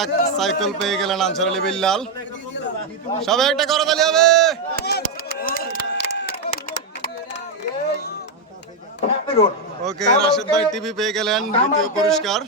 এক সাইকেল পেয়ে গেলেন আনসার আলী বিল্লাল। সবাই একটা করে তালি হবে। ওকে, রাশেদ ভাই টিভি পেয়ে গেলেন দ্বিতীয় পুরস্কার।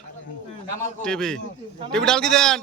টিভি ডালকি দেন,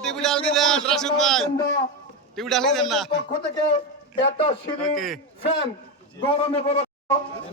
রাশেদ ভাই টিভি ডালকি দেন না।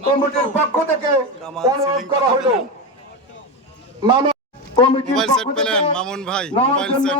কমিটির পক্ষ থেকে অনুরোধ করা হলো মোবাইল সেট পেলেন মামুন ভাই, মোবাইল সেট।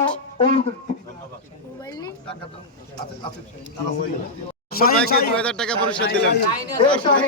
সবাইকে 2000 টাকা পুরস্কার দিলেন।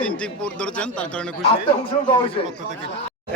তিনটি পুর ধরেছেন, তার কারণে খুশি পক্ষ থেকে।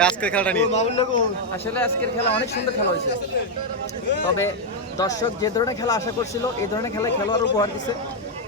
আজকের খেলাটা নিয়ে আসলে আজকের খেলা অনেক সুন্দর খেলা হয়েছে, তবে দর্শক যে ধরনের খেলা আশা করছিল এই ধরনের খেলায় খেলোয়াড় উপহার দিচ্ছে,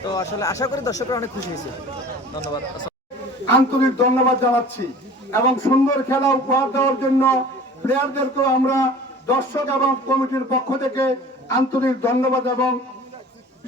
তো আসলে আশা করি দর্শকরা অনেক খুশি হয়েছে। ধন্যবাদ, আন্তরিক ধন্যবাদ জানাচ্ছি এবং সুন্দর খেলা উপহার দেওয়ার জন্য প্লেয়ারদেরকেও আমরা দর্শক এবং কমিটির পক্ষ থেকে আন্তরিক ধন্যবাদ এবং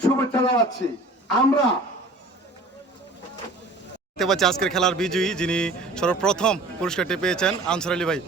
শুভেচ্ছা জানাচ্ছি। আমরা দেখতে পাচ্ছি আজকের খেলার বিজয়ী, যিনি সর্বপ্রথম পুরস্কারটি পেয়েছেন, আনসার আলী ভাই।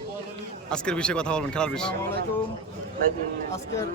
আজকের বিষয়ে কথা বলবেন, খেলার বিষয়ে। আজকের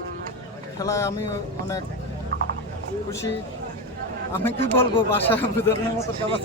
খেলায় আমি অনেক খুশি। আমি কি বলবো, বাসা বুঝানোর মতো খেলা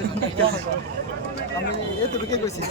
আমি এতটুকুই কইছি।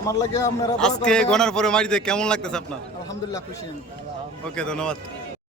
আমার লাগে আপনারা আজকে গনার পরে মারিতে কেমন লাগতেছে আপনার? আলহামদুলিল্লাহ খুশি আমি। ওকে, ধন্যবাদ।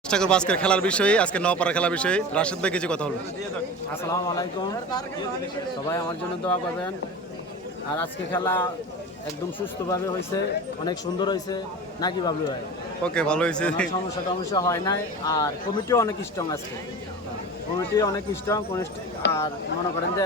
চেষ্টা করবো আজকের খেলার বিষয়ে, আজকে নওপাড়া খেলার বিষয়ে। রাশেদ ভাই কিছু কথা বলবেন। আসসালামু আলাইকুম, সবাই আমার জন্য দোয়া করবেন। আর আজকে খেলা একদম সুস্থভাবে হয়েছে, অনেক সুন্দর হয়েছে, নাকি ভাবলি ভাই? ওকে, ভালো হয়েছে। সমস্যা হয় নাই। আর কমিটিও অনেক স্ট্রং আজকে, কমিটি অনেক স্ট্রং। আর মনে করেন যে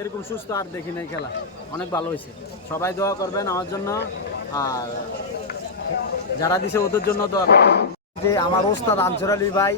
এরকম সুস্থ আর দেখি নাই, খেলা অনেক ভালো হয়েছে। সবাই দোয়া করবেন আমার জন্য, আর যারা দিছে ওদের জন্য দোয়া করবেন। যে আমার ওস্তাদ আনসার আলী ভাই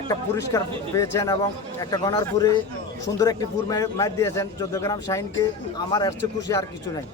একটা পুরস্কার পেয়েছেন এবং একটা গনারপুরে সুন্দর একটি পুর ম্যাচ দিয়েছেন 14 গ্রাম শাহিনকে। আমার এর চেয়ে খুশি আর কিছু নাই।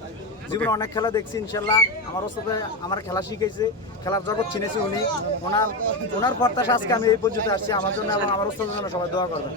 জীবনে অনেক খেলা দেখছি, ইনশাল্লাহ আমার ওস্তাদে আমার খেলা শিখেছে, খেলার জগৎ চিনেছে উনি। ওনার প্রত্যাশা আজকে আমি এই পর্যন্ত আসছি। আমার জন্য এবং আমার ওস্তাদের জন্য সবাই দোয়া করবেন।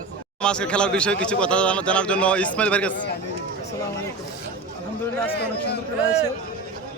আজকের খেলার বিষয়ে কিছু কথা জানার জন্য ইসমাইল ভাইয়ের কাছে। আসসালামু আলাইকুম। আলহামদুলিল্লাহ, আজকে অনেক সুন্দর খেলা হয়েছে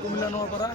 কুমিল্লা নোয়াপাড়া।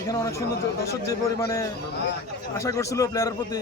এখানে অনেক সুন্দর দর্শক যে পরিমাণে আশা করছিল প্লেয়ারের প্রতি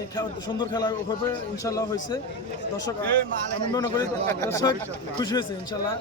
সুন্দর খেলা হবে, ইনশাল্লাহ হয়েছে। দর্শক আমি মনে করি দর্শক খুশি হয়েছে, ইনশাল্লাহ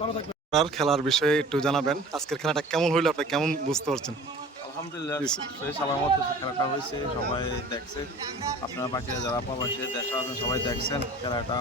ভালো থাকবে। খেলার বিষয়ে একটু জানাবেন, আজকের খেলাটা কেমন হইলো, আপনি কেমন বুঝতে পারছেন? আলহামদুলিল্লাহ, সালামত খেলাটা হয়েছে, সবাই দেখছে। আপনারা বাকি যারা প্রবাসী দেশে আছেন সবাই দেখছেন খেলাটা।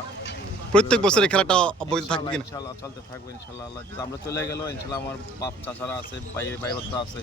প্রত্যেক বছর এই খেলাটা অব্যাহত থাকবে কিনা? ইনশাআল্লাহ চলতে থাকবে ইনশাআল্লাহ। আমরা চলে গেল ইনশাআল্লাহ, আমার বাপ চাচারা আছে, ভাই ভদ্র আছে,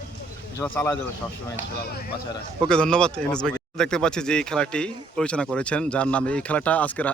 ইনশাআল্লাহ চালাই দেবে সবসময় ইনশাআল্লাহ বাচ্চারা। ওকে, ধন্যবাদ এনএস ভাই। দেখতে পাচ্ছি যে এই খেলাটি পরিচালনা করেছেন, যার নামে এই খেলাটা আজকের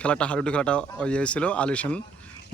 খেলাটা হাডুডু খেলাটা ইয়ে হয়েছিল, আলিশান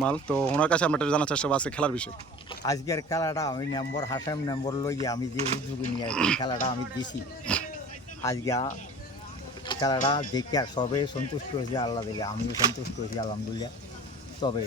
মাল। তো ওনার কাছে আমরা জানার চেষ্টা করবো আজকে খেলার বিষয়ে। আজকের খেলাটা আমি নম্বর হাসাম নম্বর লইয়ে আমি যে উদ্যোগে নিয়ে খেলাটা আমি দিছি, আজকে খেলাটা দেখে আর সবে সন্তুষ্ট হয়েছে, আল্লাহ দিলে আমিও সন্তুষ্ট হয়েছি আলহামদুলিল্লাহ। তবে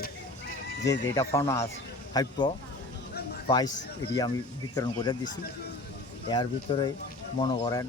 যেটা ফার্মাস ভাগ্য প্রাইস এটি আমি বিতরণ করে দিছি। এর ভিতরে মনে করেন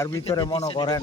এর ভিতরে মনে করেন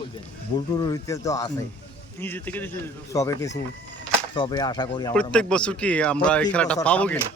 বুলটুর হইতে তো আছে সবে কিছু, সবে আশা করি প্রত্যেক বছর কি আমরা এই খেলাটা পাবো কিনা?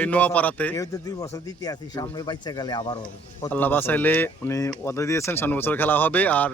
এই নোয়াপাড়াতে 2 বছর দিতে আছি, সামনে বাচ্চা গেলে আবার হবে। আল্লাহ বাসাইলে উনি ওয়াদা দিয়েছেন সামনে বছর খেলা হবে। আর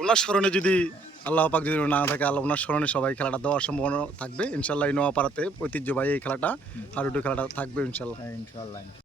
ওনার স্মরণে যদি আল্লাহ পাক যদি না থাকে, আল্লাহ ওনার স্মরণে সবাই খেলাটা দেওয়ার সম্ভাবনা থাকবে ইনশাল্লাহ। এই নোয়াপাড়াতে ঐতিহ্যবাহী এই খেলাটা হাডুডু খেলাটা থাকবে ইনশাল্লাহ।